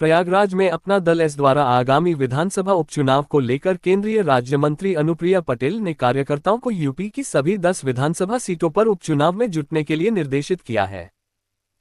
प्रयागराज में अपना दल एस द्वारा आगामी विधानसभा उपचुनाव को लेकर केंद्रीय राज्य मंत्री अनुप्रिया पटेल ने कार्यकर्ताओं को यूपी की सभी 10 विधानसभा सीटों पर उपचुनाव में जुटने के लिए निर्देशित किया है।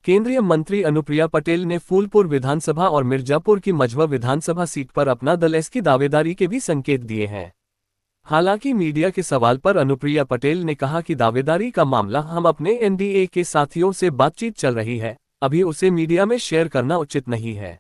केंद्रीय मंत्री अनुप्रिया पटेल ने फूलपुर विधानसभा और मिर्जापुर की मझवा विधानसभा सीट पर अपना दल एस की दावेदारी के भी संकेत दिए हैं। हालांकि मीडिया के सवाल पर अनुप्रिया पटेल ने कहा कि दावेदारी का मामला हम अपने एनडीए के साथियों से बातचीत चल रही है, अभी उसे मीडिया में शेयर करना उचित नहीं है।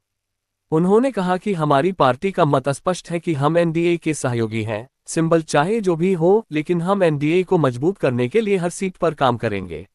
उन्होंने कहा कि हमारी पार्टी का मत स्पष्ट है कि हम एनडीए के सहयोगी हैं, सिंबल चाहे जो भी हो, लेकिन हम एनडीए को मजबूत करने के लिए हर सीट पर काम करेंगे।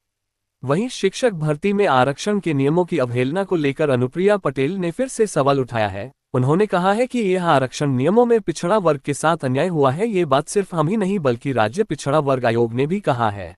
वहीं शिक्षक भर्ती में आरक्षण के नियमों की अवहेलना को लेकर अनुप्रिया पटेल ने फिर से सवाल उठाया है। उन्होंने कहा है कि यह आरक्षण नियमों में पिछड़ा वर्ग के साथ अन्याय हुआ है। ये बात सिर्फ हम ही नहीं बल्कि राज्य पिछड़ा वर्ग आयोग ने भी कहा है।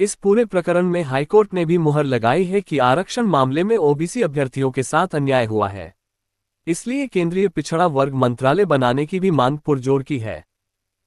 इस पूरे प्रकरण में हाईकोर्ट ने भी मुहर लगाई है कि आरक्षण मामले में ओबीसी अभ्यर्थियों के साथ अन्याय हुआ है, इसलिए केंद्रीय पिछड़ा वर्ग मंत्रालय बनाने की भी मांग पुरजोर की है।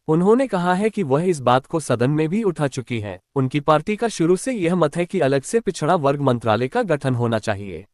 उन्होंने कहा है कि वह इस बात को सदन में भी उठा चुकी है। उनकी पार्टी का शुरू से यह मत है कि अलग से पिछड़ा वर्ग मंत्रालय का गठन होना चाहिए।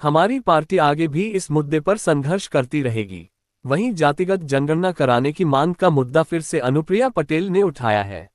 हमारी पार्टी आगे भी इस मुद्दे पर संघर्ष करती रहेगी। वहीं जातिगत जनगणना कराने की मांग का मुद्दा फिर से अनुप्रिया पटेल ने उठाया है।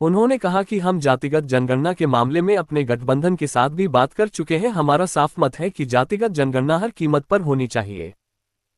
उन्होंने कहा कि हम जातिगत जनगणना के मामले में अपने गठबंधन के साथ भी बात कर चुके हैं। हमारा साफ मत है कि जातिगत जनगणना हर कीमत पर होनी चाहिए।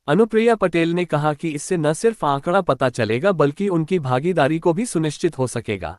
अनुप्रिया पटेल ने कहा कि इससे न सिर्फ आंकड़ा पता चलेगा बल्कि उनकी भागीदारी को भी सुनिश्चित हो सकेगा।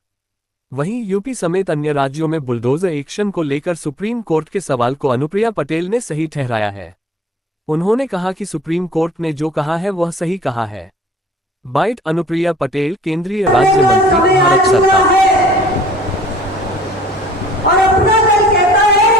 वहीं यूपी समेत अन्य राज्यों में बुलडोजर एक्शन को लेकर सुप्रीम कोर्ट के सवाल को अनुप्रिया पटेल ने सही ठहराया है। उन्होंने कहा कि सुप्रीम कोर्ट ने जो कहा है वह सही कहा है। बाइट अनुप्रिया पटेल, केंद्रीय राज्य मंत्री, भारत सरकार। और अपना दल कहता है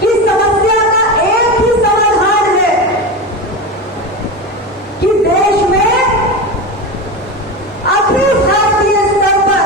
कि समस्या का एक ही समाधान है कि देश में अखिल भारतीय स्तर पर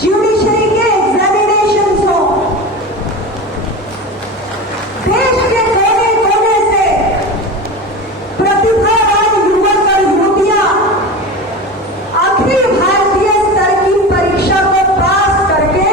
ज्यूडिशरी के एग्जामिनेशन हो। देश के कोने कोने से प्रतिभावान युवक और युवतियां अखिल भारतीय स्तर की परीक्षा को पास करके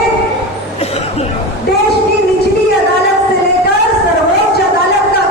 देश की निचली अदालत से लेकर सर्वोच्च अदालत तक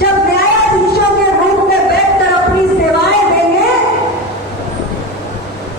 जब न्यायाधीशों के रूप में बैठकर अपनी सेवाएं देंगे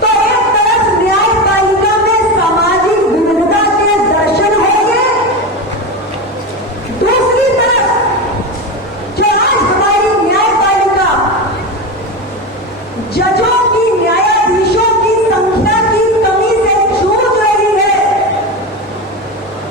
तो एक तरफ न्यायपालिका में सामाजिक विविधता के दर्शन होंगे, दूसरी तरफ जो आज हमारी न्यायपालिका जजों की, न्यायाधीशों की संख्या की कमी से जूझ रही है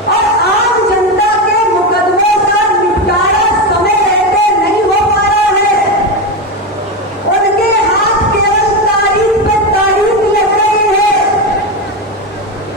और आम जनता के मुकदमों का निपटारा समय रहते नहीं हो पा रहा है। उनके हाथ केवल तारीख पे तारीख लग रही है।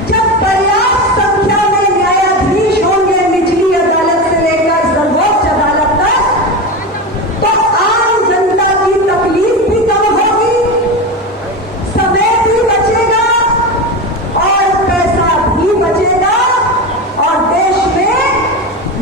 जब पर्याप्त संख्या में न्यायाधीश होंगे निचली अदालत से लेकर सर्वोच्च अदालत तक तो आम जनता की तकलीफ भी कम होगी, समय भी बचेगा और पैसा भी बचेगा और देश में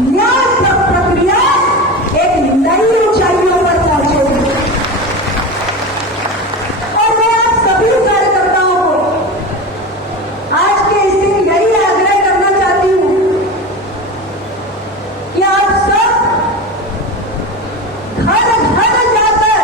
न्याय प्रक्रिया एक नई ऊंचाइयों पर पहुंचेगी। और मैं आप सभी कार्यकर्ताओं को आज के इस दिन यही आग्रह करना चाहती हूं कि आप सब घर घर जाकर,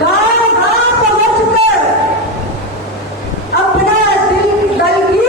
गांव गांव पहुंचकर अपना दल की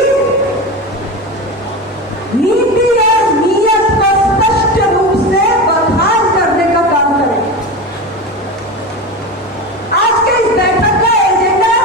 नीति और नीयत को स्पष्ट रूप से बखान करने का काम करें। आज के इस बैठक का एजेंडा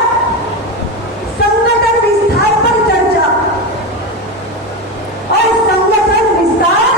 संगठन विस्तार पर चर्चा और संगठन विस्तार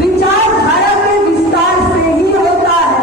विचारधारा के विस्तार से ही होता है।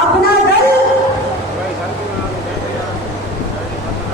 अपना दल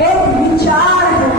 एक विचार है,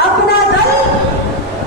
अपना दल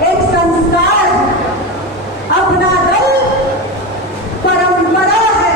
एक संस्कार है, अपना दल परंपरा है।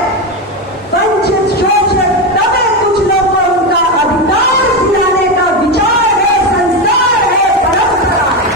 वंचित शोषित दबे कुचलों को उनका अधिकार दिलाने का विचार है, संस्कार है, परंपरा है।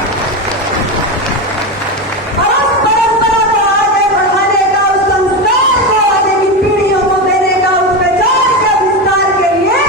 और उस परंपरा को आगे बढ़ाने का, उस संस्कार को आगे की पीढ़ियों को देने का, उस विचार के विस्तार के लिए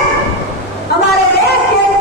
हमारे एक एक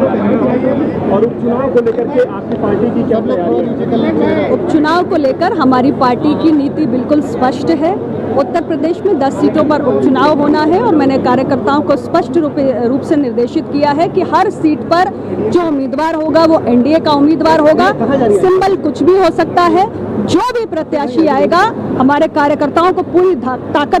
और उपचुनाव को लेकर के आपकी पार्टी की क्या तैयारी है? उपचुनाव को लेकर हमारी पार्टी की नीति बिल्कुल स्पष्ट है। उत्तर प्रदेश में 10 सीटों पर उपचुनाव होना है और मैंने कार्यकर्ताओं को स्पष्ट रूप से निर्देशित किया है कि हर सीट पर जो उम्मीदवार होगा वो एनडीए का उम्मीदवार होगा। सिंबल कुछ भी हो सकता है। जो भी प्रत्याशी आएगा हमारे कार्यकर्ताओं को पूरी ताकत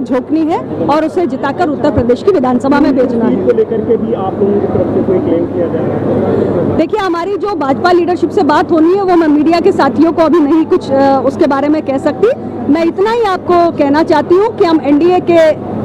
झोंकनी है और उसे जिताकर उत्तर प्रदेश की विधानसभा में भेजना है। को लेकर के भी आप लोगों की तरफ से कोई क्लेम किया जाए? देखिए, हमारी जो भाजपा लीडरशिप से बात होनी है वो मैं मीडिया के साथियों को अभी नहीं कुछ उसके बारे में कह सकती। मैं इतना ही आपको कहना चाहती हूँ कि हम एनडीए के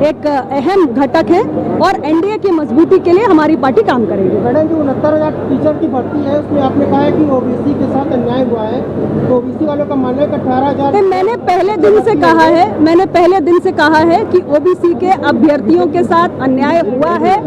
एक अहम घटक हैं और एनडीए की मजबूती के लिए हमारी पार्टी काम करेगी। मैडम, जो 69,000 टीचर की भर्ती है उसमें आपने कहा है कि ओबीसी के साथ अन्याय हुआ है, तो ओबीसी वालों का मानना है कि 18,000। मैंने पहले दिन से कहा है कि ओबीसी के अभ्यर्थियों के साथ अन्याय हुआ है,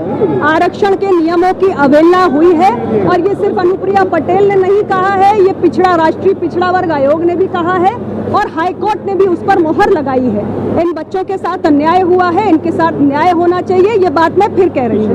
आरक्षण के नियमों की अवहेलना हुई है और ये सिर्फ अनुप्रिया पटेल ने नहीं कहा है, ये राष्ट्रीय पिछड़ा वर्ग आयोग ने भी कहा है और हाईकोर्ट ने भी उस पर मोहर लगाई है। इन बच्चों के साथ अन्याय हुआ है, इनके साथ न्याय होना चाहिए। ये बात मैं फिर कह रही हूँ।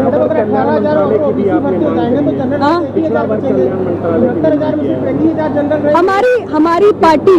हमारी पार्टी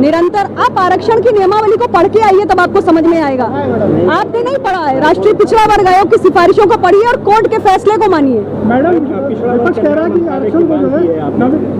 निरंतर, आप आरक्षण की नियमावली को पढ़ के आइए तब आपको समझ में आएगा। आपने नहीं पढ़ा है, राष्ट्रीय पिछड़ा वर्ग आयोग की सिफारिशों को पढ़िए और कोर्ट के फैसले को मानिए। मैडम, विपक्ष कह रहा है कि आरक्षण को जो है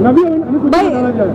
नवी अनुसूची में डाला जाए,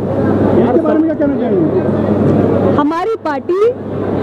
इसके बारे में क्या कहना चाहिए? हमारी पार्टी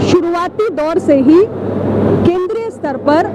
शुरुआती दौर से ही केंद्रीय स्तर पर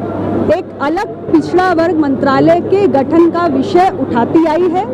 एक अलग पिछड़ा वर्ग मंत्रालय के गठन का विषय उठाती आई है।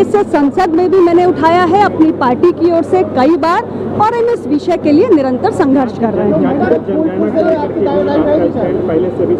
इससे संसद में भी मैंने उठाया है अपनी पार्टी की ओर से कई बार और हम इस विषय के लिए निरंतर संघर्ष कर रहे हैं। पहले से भी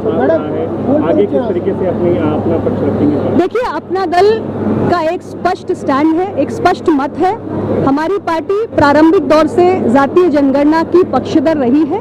आगे किस तरीके से अपना पक्ष रखेंगे? देखिए, अपना दल का एक स्पष्ट स्टैंड है, एक स्पष्ट मत है। हमारी पार्टी प्रारंभिक दौर से जातीय जनगणना की पक्षधर रही है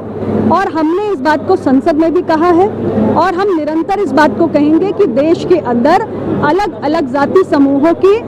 और हमने इस बात को संसद में भी कहा है और हम निरंतर इस बात को कहेंगे कि देश के अंदर अलग अलग जाति समूहों की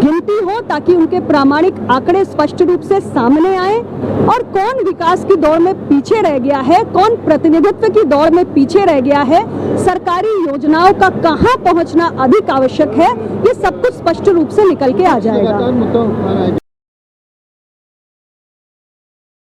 गिनती हो ताकि उनके प्रामाणिक आंकड़े स्पष्ट रूप से सामने आए और कौन विकास की दौड़ में पीछे रह गया है, कौन प्रतिनिधित्व की दौड़ में पीछे रह गया है, सरकारी योजनाओं का कहां पहुंचना अधिक आवश्यक है, ये सब कुछ स्पष्ट रूप से निकल के आ जाएगा।